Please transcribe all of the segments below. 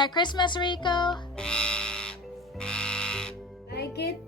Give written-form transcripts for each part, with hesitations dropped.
Merry Christmas, Rico. Like it?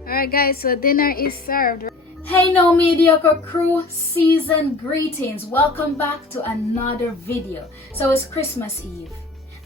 Alright guys, so dinner is served. Hey NoMediocre crew, season greetings. Welcome back to another video. So it's Christmas Eve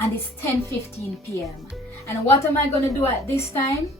and it's 10:15 p.m. And what am I going to do at this time?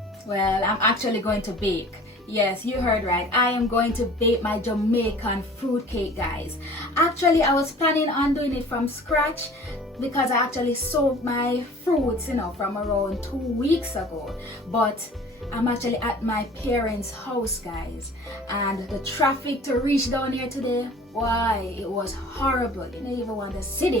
Well, I'm actually going to bake. Yes, you heard right. I am going to bake my Jamaican fruit cake, guys. Actually, I was planning on doing it from scratch because I actually sold my fruits, from around 2 weeks ago. But I'm actually at my parents' house, guys. And the traffic to reach down here today, why, it was horrible. You don't even want to see the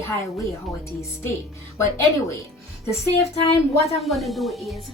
highway how it is still. But anyway, to save time, what I'm going to do is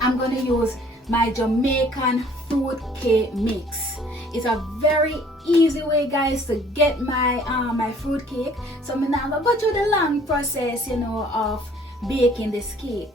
I'm going to use my Jamaican fruit cake mix. It's a very easy way, guys, to get my my fruit cake. So I'm not gonna go through the long process, of baking this cake.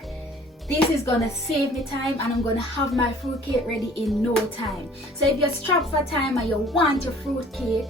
This is gonna save me time, and I'm gonna have my fruit cake ready in no time. So if you're strapped for time and you want your fruit cake,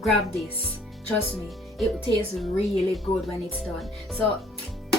grab this. Trust me, it tastes really good when it's done. So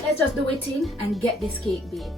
let's just do it in and get this cake baked.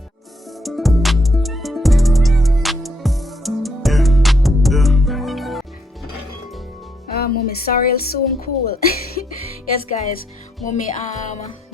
Mommy sorrel soon cool. Yes guys, mommy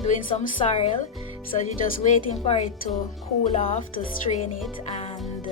doing some sorrel, so you're just waiting for it to cool off to strain it and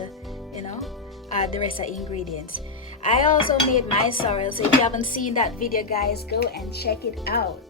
add the rest of the ingredients. I also made my sorrel, so if you haven't seen that video, guys, go and check it out.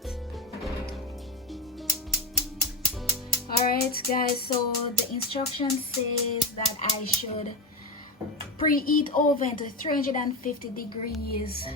Alright guys, so the instruction says that I should preheat oven to 350 degrees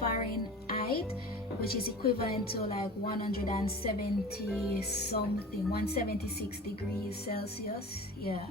Fahrenheit, which is equivalent to like 170 something, 176 degrees Celsius. Yeah,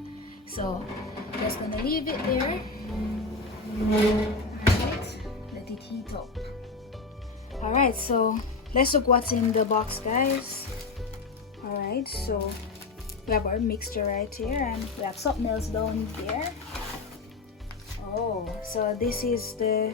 so just gonna leave it there. Alright, let it heat up. Alright, so let's look what's in the box, guys. Alright, so we have our mixture right here, and we have something else down here. Oh, so this is the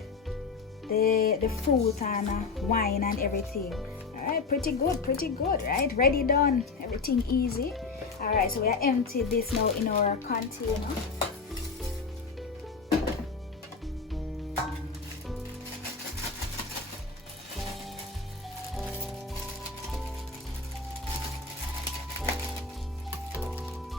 fruit and wine and everything. All right, pretty good, right? Ready, done, everything easy. All right, so we are empty this now in our container.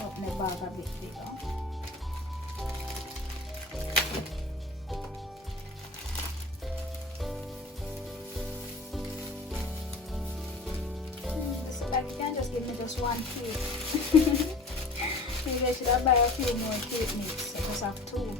Open the bag a bit bigger. Like, you can't just give me just one cake. Maybe I should have buy a few more cake mix. I just have two.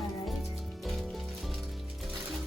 Alright.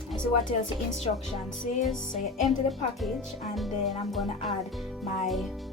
And so what else the instruction says? So you empty the package, and then I'm gonna add my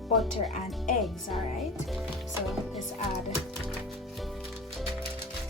butter and eggs. Alright. So let's add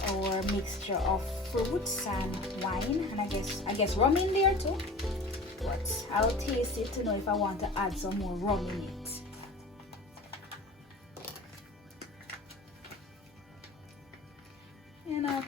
our mixture of fruits and wine, and I guess rum in there too. But I'll taste it to know if I want to add some more rum in it.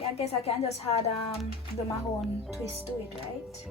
I guess I can just add do my own twist to it, right?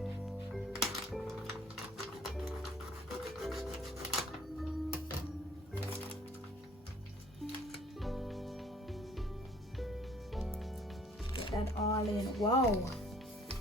Get that all in. Wow.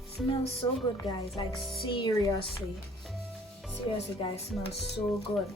Smells so good, guys. Like seriously guys, smells so good.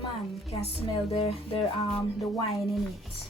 Man, can smell the wine in it.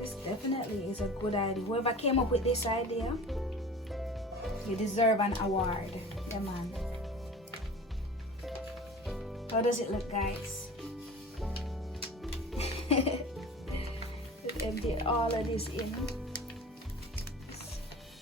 This definitely is a good idea. Whoever came up with this idea, you deserve an award. Yeah, man. How does it look, guys? Let's empty all of this in.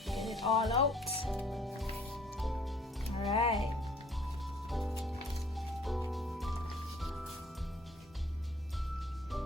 Get it all out. Alright.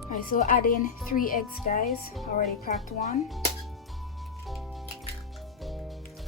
Alright, so add in 3 eggs, guys. Already cracked one.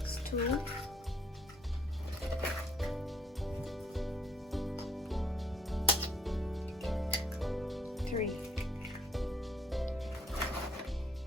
It's 2. 3.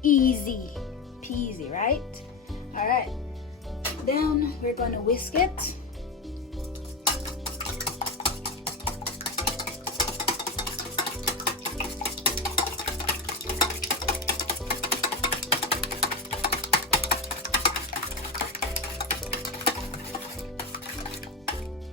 Easy peasy, right? Alright, then we're gonna whisk it.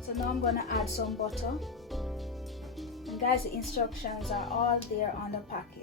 So now I'm gonna add some butter. And guys, the instructions are all there on the package.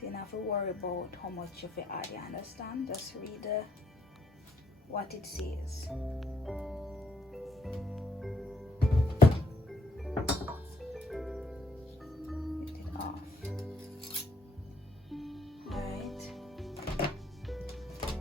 So you don't have to worry about how much you have to add, you understand? Just read what it says. Lift it off. Alright.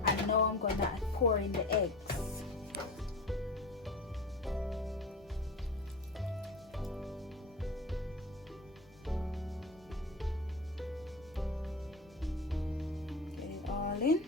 And now I'm gonna pour in the eggs. In.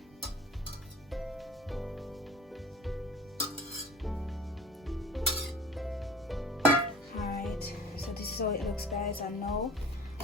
Alright, so this is how it looks, guys, and now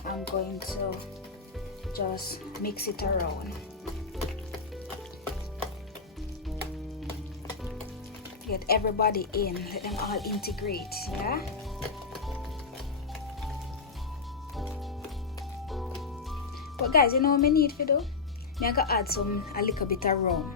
I'm going to just mix it around. Get everybody in, let them all integrate, yeah? But guys, you know what I need for though? I can add a little bit of rum,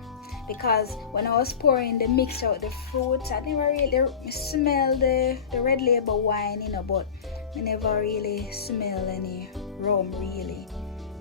because when I was pouring the mixture with the fruits, I never really smell the red label wine, you know, but I never really smell any rum really.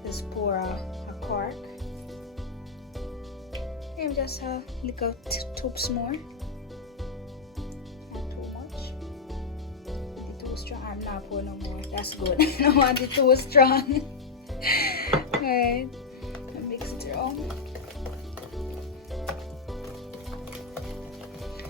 Just pour a cork. Maybe just a little toops more. Not too much. It's too strong. I'm not pouring no more. That's good. I don't want it too strong. Alright.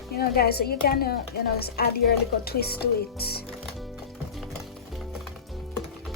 You know, guys, so you can just add your little twist to it.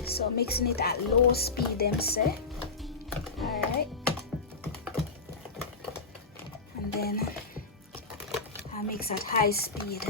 So mixing it at low speed, them say. Alright, and then I mix at high speed.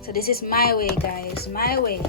So this is my way, guys, my way,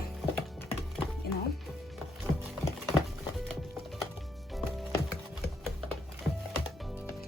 you know.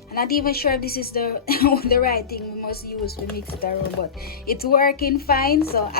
I'm not even sure if this is the the right thing we must use to mix it around, but it's working fine. So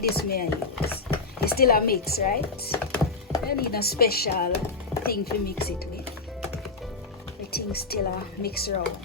this may I use. It's still a mix, right? I don't need a special thing to mix it with. Everything's still a mix around.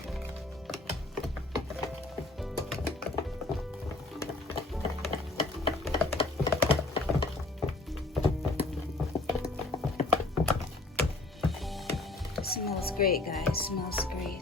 Smells great, guys. Smells great.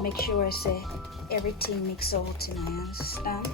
Make sure I say everything mix out, you know, you understand?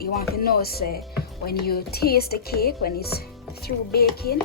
You want to know, say, when you taste the cake, when it's through baking,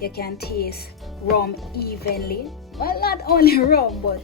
you can taste rum evenly. Well, not only rum, but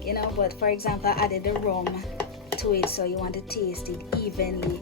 you know, but for example, I added the rum to it, so you want to taste it evenly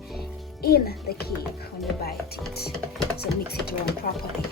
in the cake when you bite it. So mix it around properly.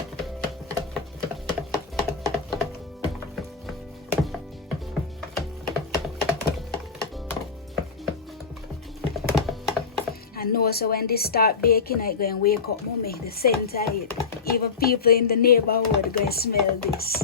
I know, so when this start baking, I go and wake up mommy, the scent of it. Even people in the neighborhood going to smell this.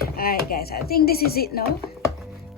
Alright guys, I think this is it now.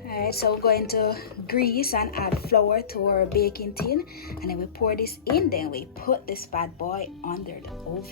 Alright, so we're going to grease and add flour to our baking tin, and then we pour this in, then we put this bad boy under the oven.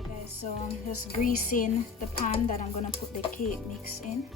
Alright guys, so I'm just greasing the pan that I'm going to put the cake mix in.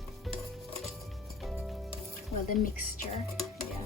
Well, the mixture, yeah.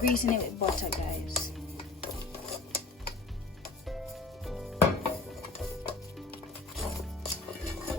Greasing it with butter, guys.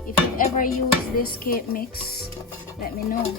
If you ever use this cake mix, let me know.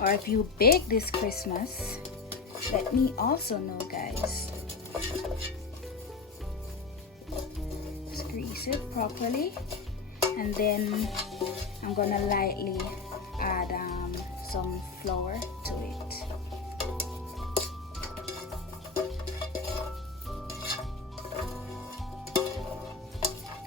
Or if you bake this Christmas, let me also know, guys. Just grease it properly, and then I'm gonna lightly add some flour to it.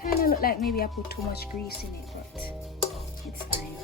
Kind of look like maybe I put too much grease in it, but it's fine.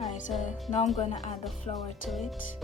Alright, so now I'm gonna add the flour to it.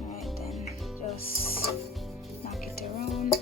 Alright, then just knock it around.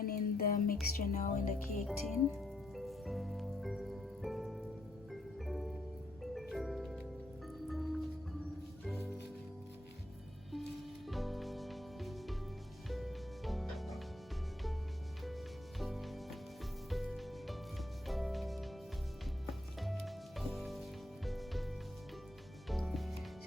In the mixture now in the cake tin.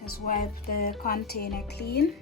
Just wipe the container clean.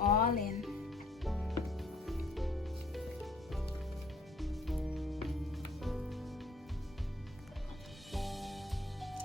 All in.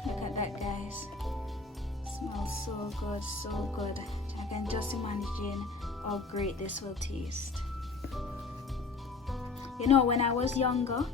Look at that, guys. Smells so good, so good. I can just imagine how great this will taste. You know, when I was younger,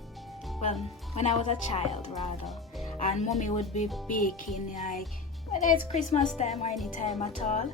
well, when I was a child rather, and mommy would be baking like whether it's Christmas time or any time at all,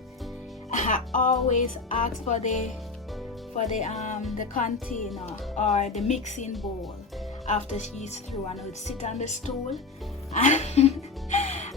I always ask for the container or the mixing bowl after she's through, and I would sit on the stool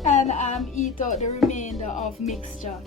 and eat out the remainder of mixture.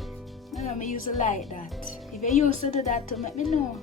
I used to like that. If you used to do that to let me know,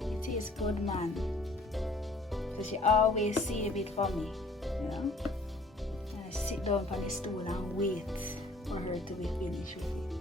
it tastes good, man. So she always save it for me, you know. And I sit down on the stool and wait for her to be finished with it.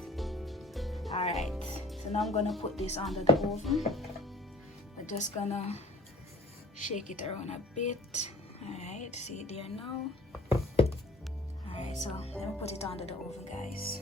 Alright, so now I'm gonna put this under the oven. I'm just gonna shake it around a bit. Alright, see it there now. Alright, so let me put it under the oven, guys.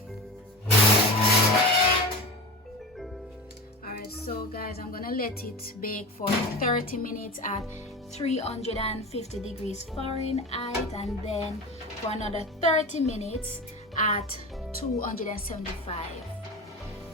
Alright, so guys, I'm gonna let it bake for 30 minutes at 350 degrees Fahrenheit, and then for another 30 minutes at 275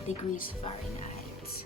degrees Fahrenheit.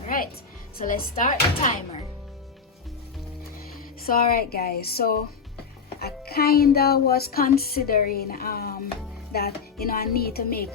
Alright, so let's start the timer. So alright guys, so I kinda was considering that, you know, I need to make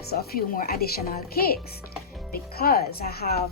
so a few more additional cakes, because I have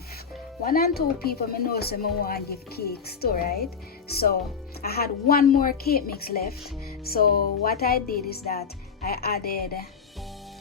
1 and 2 people I know so I want to give cakes to, right? So I had 1 more cake mix left. So what I did is that I added,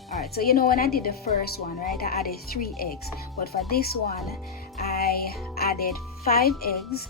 alright, so you know when I did the first one, right, I added 3 eggs, but for this one I added 5 eggs,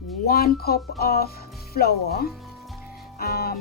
1 cup of flour,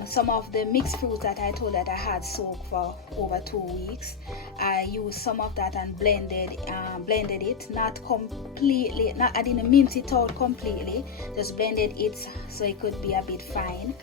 some of the mixed fruits that I told that I had soaked for over 2 weeks. I used some of that and blended it, not completely, I didn't mince it out completely, just blended it so it could be a bit fine,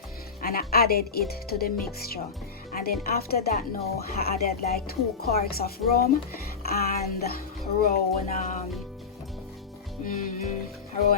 and I added it to the mixture. And then after that, now I added like 2 corks of rum and around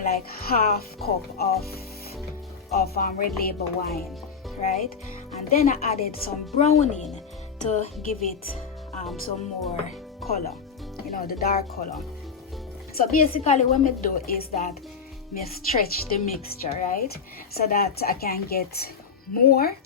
like half cup of red label wine, right? And then I added some browning to give it some more color, you know, the dark color. So basically what I do is that I stretch the mixture, right, so that I can get more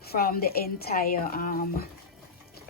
from the entire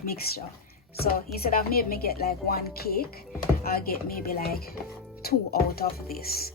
mixture. So instead of maybe me get like 1 cake, I'll get maybe like 2 out of this.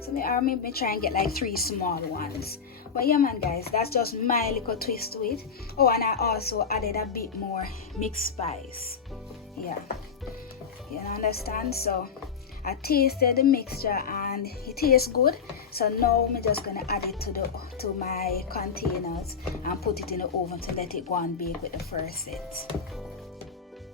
So maybe try and get like 3 small ones. But yeah man guys, that's just my little twist to it. Oh, and I also added a bit more mixed spice. Yeah, you understand? So I tasted the mixture and it tastes good. So now I'm just gonna add it to my containers and put it in the oven to let it go and bake with the first set.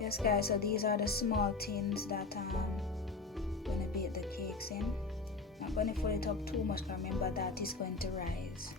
Yes guys, so these are the small tins that I'm gonna bake the cakes in. Not gonna fill it up too much, because remember that is going to rise.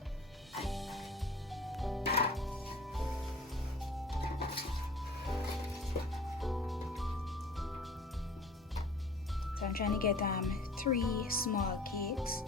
So I'm trying to get 3 small cakes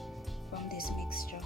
from this mixture.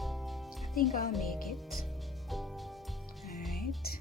I think I'll make it. Alright.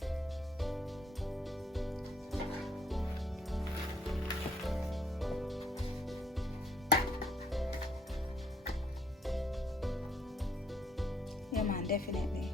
Yeah man, definitely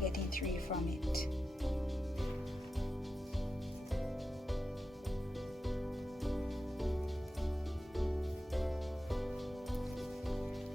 getting 3 from it.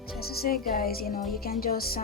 So as I say guys, you know, you can just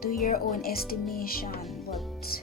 do your own estimation, but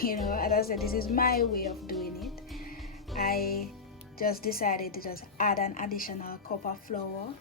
you know, as I said, this is my way of doing it. I just decided to just add an additional cup of flour,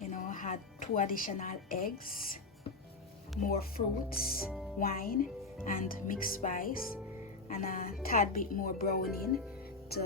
you know, had 2 additional eggs, more fruits, wine, and mixed spice, and a tad bit more browning to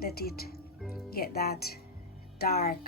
let it get that dark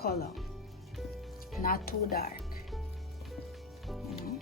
color, not too dark, you know.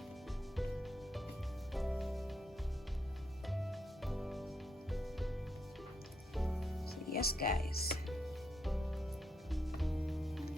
So yes guys,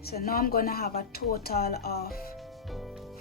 so now I'm gonna have a total of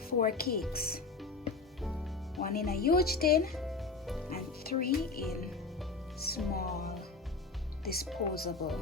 4 cakes, 1 in a huge tin and 3 in small disposable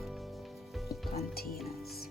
containers.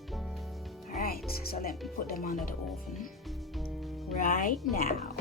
Alright, so let me put them under the oven right now.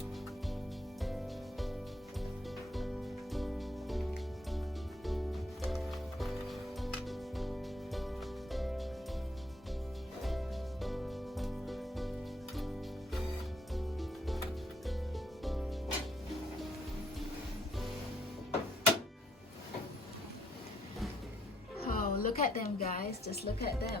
Look at them guys, just look at them.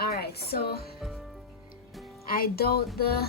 All right, so I doubt the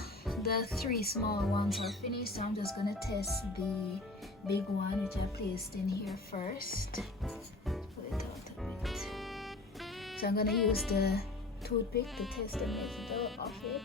3 small ones are finished, so I'm just gonna test the big one, which I placed in here first. Put it out a bit. So I'm gonna use the toothpick to test the middle of it.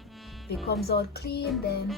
If it comes out clean, then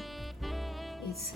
it's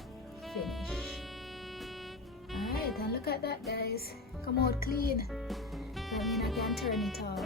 finished. All right, and look at that guys, come out clean. I mean, I can turn it off.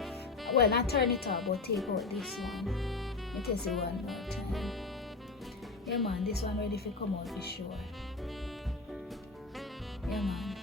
Well, not turn it off, but take out this one. Let me test it one more time. Yeah man, this one ready to come out for sure. Yeah man.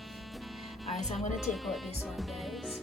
Alright, so I'm gonna take out this one guys.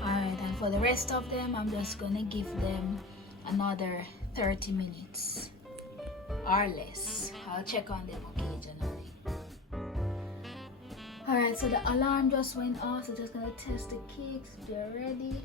Alright, and for the rest of them, I'm just gonna give them another 30 minutes or less. I'll check on them occasionally. Alright, so the alarm just went off, so just gonna test the cakes if they're ready.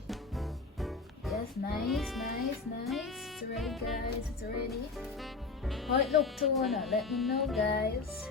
Yes, nice. It's ready guys, it's ready. How it look to wanna let me know guys.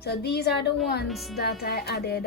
So these are the ones that I added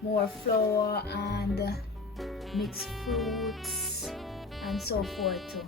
more flour and mixed fruits and so forth too.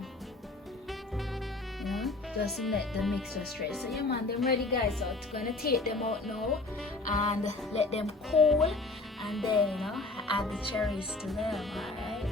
Just let the mixture stretch. So yeah man, them ready guys, so it's gonna take them out now and let them cool, and then you know, add the cherries to them. Alright,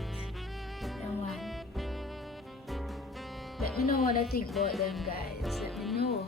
yeah man, let me know what I think about them guys, let me know.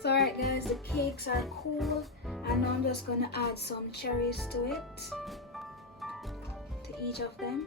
So So alright guys, the cakes are cool, and now I'm just gonna add some cherries to it, to each of them.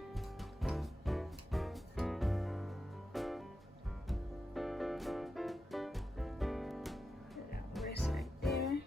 That rest right there.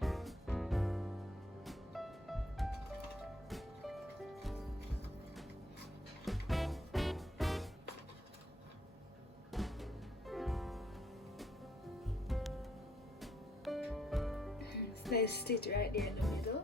Place it right there in the middle.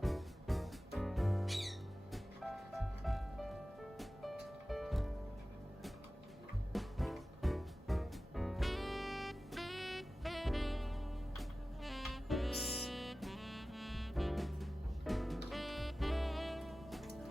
Oops.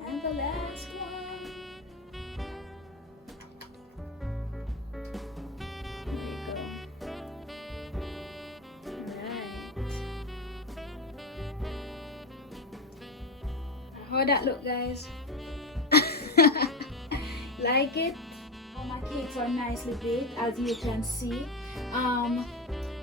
And the last one. There you go. Right. How that look, guys? Like it? All my cakes are nicely baked, as you can see.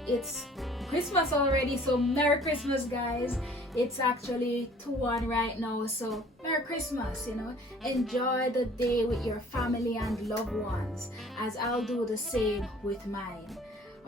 It's Christmas already, so Merry Christmas, guys. It's actually 2-1 right now, so Merry Christmas, you know. Enjoy the day with your family and loved ones, as I'll do the same with mine.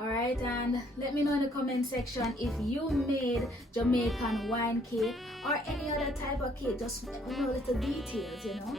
Alright, and let me know in the comment section if you made Jamaican wine cake or any other type of cake. Just let me know little details, you know.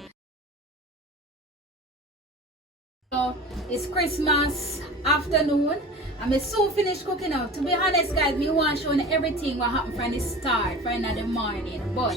So it's Christmas afternoon. I'm soon finished cooking out. To be honest, guys, me want to show you everything what happened from the start, from the morning. But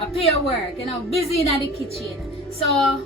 I pay work, you know, busy in the kitchen. So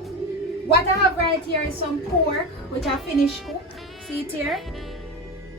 what I have right here is some pork, which I finished cook. See it here,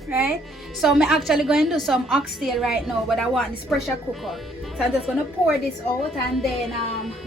right? So I'm actually going to do some oxtail right now, but I want this pressure cooker. So I'm just going to pour this out and then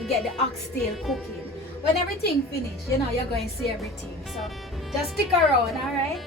get the oxtail cooking. When everything finished, you know, you're going to see everything. So just stick around, all right?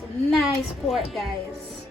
Some nice pork, guys.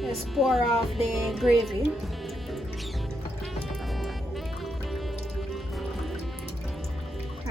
Just pour off the gravy.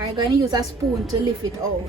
I'm going to use a spoon to lift it out.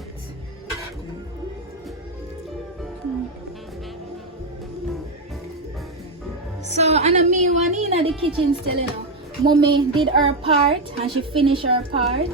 So, and me one in the kitchen still, you know. Mommy did her part and she finished her part.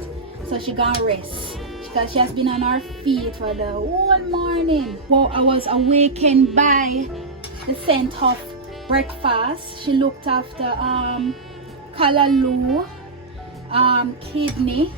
So she gonna rest. Because she has been on her feet for the whole morning. Well, I was awakened by the scent of breakfast. She looked after callaloo, kidney,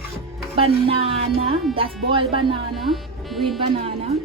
banana, that's boiled banana, green banana,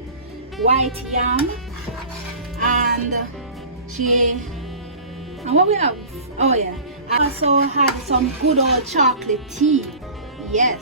white yam, and and what we have? Oh yeah, I also had some good old chocolate tea. Yes,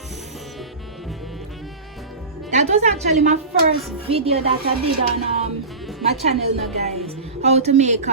that was actually my first video that I did on my channel now, guys, how to make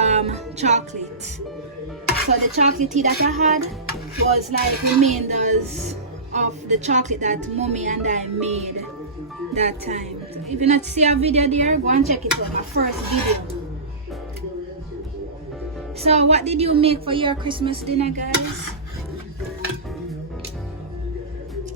chocolate. So the chocolate tea that I had was like remainders of the chocolate that mommy and I made that time. So if you not see a video there, go and check it out, my first video. So what did you make for your Christmas dinner, guys?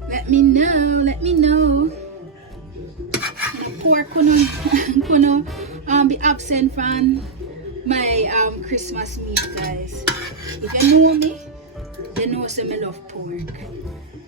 Let me know. Pork couldn't be absent from my Christmas meal, guys. If you know me, you know some I love pork.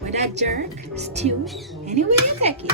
With that jerk, stew, anyway you take it.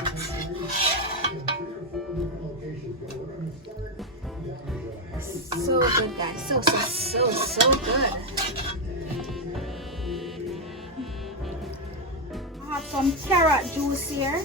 So good, guys. So good. I have some carrot juice here.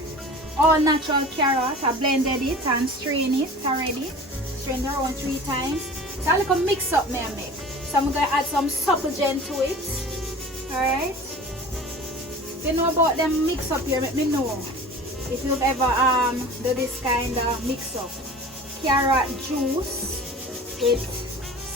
All natural carrot. I blended it and strained it already. Strained it around 3 times. So I like a mix up me I make. So I'm going to add some supplegen to it. Alright. If you know about them mix up here, let me know if you've ever do this kind of mix up. Carrot juice with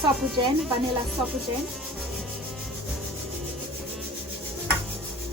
supplegen, vanilla supplegen,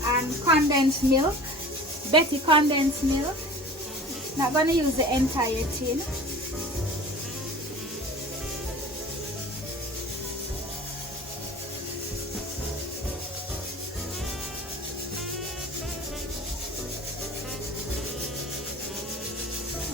and condensed milk, Betty condensed milk. Not gonna use the entire tin.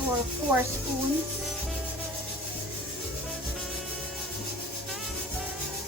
or 4 spoons.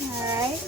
Alright.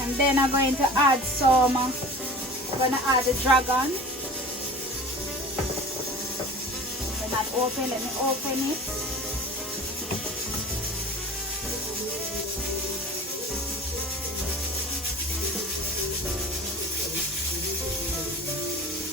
And then I'm going to add some, I'm going to add the dragon. When that open, let me open it.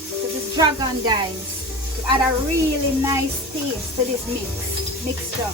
So this dragon, guys, will add a really nice taste to this mixture.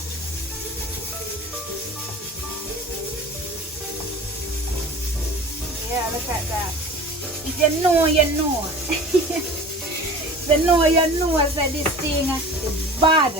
Yeah, look at that. If you know, you know. If you know, you know that this thing is bad.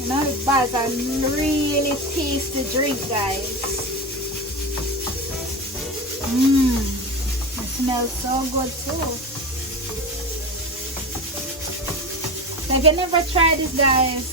You know, it's bad. It's a really tasty drink, guys. It smells so good too. So if you never tried this, guys,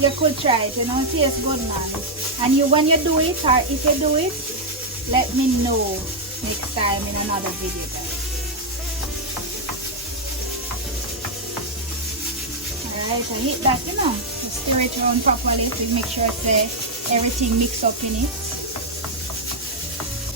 you could try it. You know, it tastes good, man. And when you do it, or if you do it, let me know next time in another video, guys. Alright, I hit that, you know. Just stir it around properly to make sure everything mix up in it.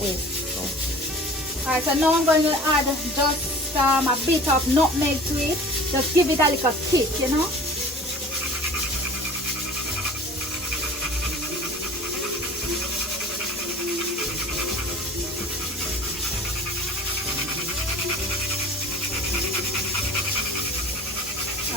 Wait. Alright, so now I'm going to add just a bit of nutmeg to it. Just give it a little kick, you know.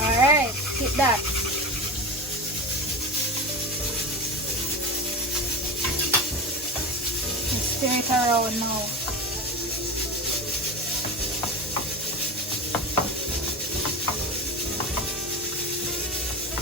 Alright, hit that. Stir it around now.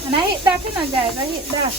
And I hit that, you know, guys. I hit that.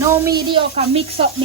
No mediocre, mix up.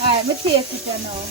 Alright, me taste it now.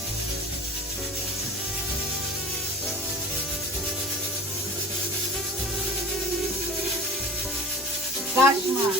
Gosh, man.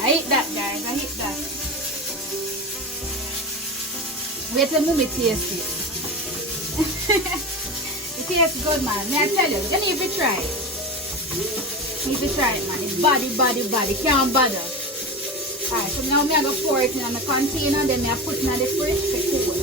I hate that, guys. I hate that. Wait till mommy taste it. It tastes good, man. May I tell you? You need to try it. You need to try it, man. It's body. Can't bother. Alright, so now I'm going to pour it in the container. Then I put it in the fridge to cool.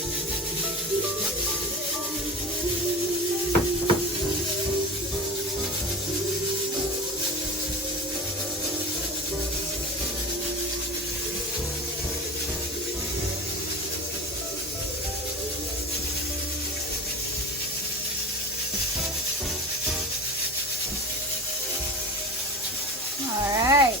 Alright.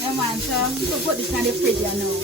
Yeah, man, so we'll put this in the fridge now.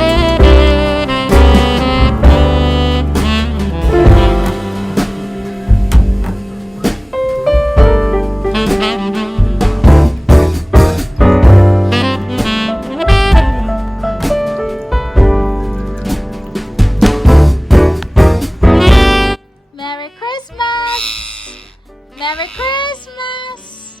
Merry Christmas!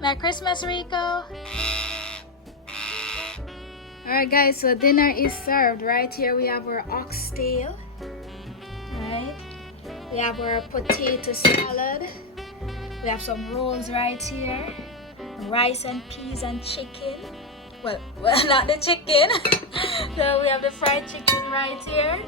Merry Christmas, Rico! Alright guys, so dinner is served. Right here we have our oxtail. Right? We have our potato salad. We have some rolls right here. Rice and peas and chicken. Well, not the chicken. So we have the fried chicken right here.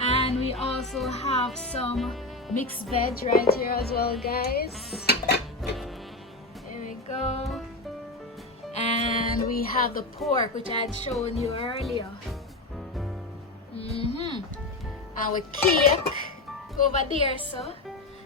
And we also have some mixed veg right here as well, guys. There we go. And we have the pork, which I had shown you earlier. And we cake over there, so.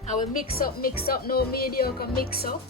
And we mix up, no mediocre mix up.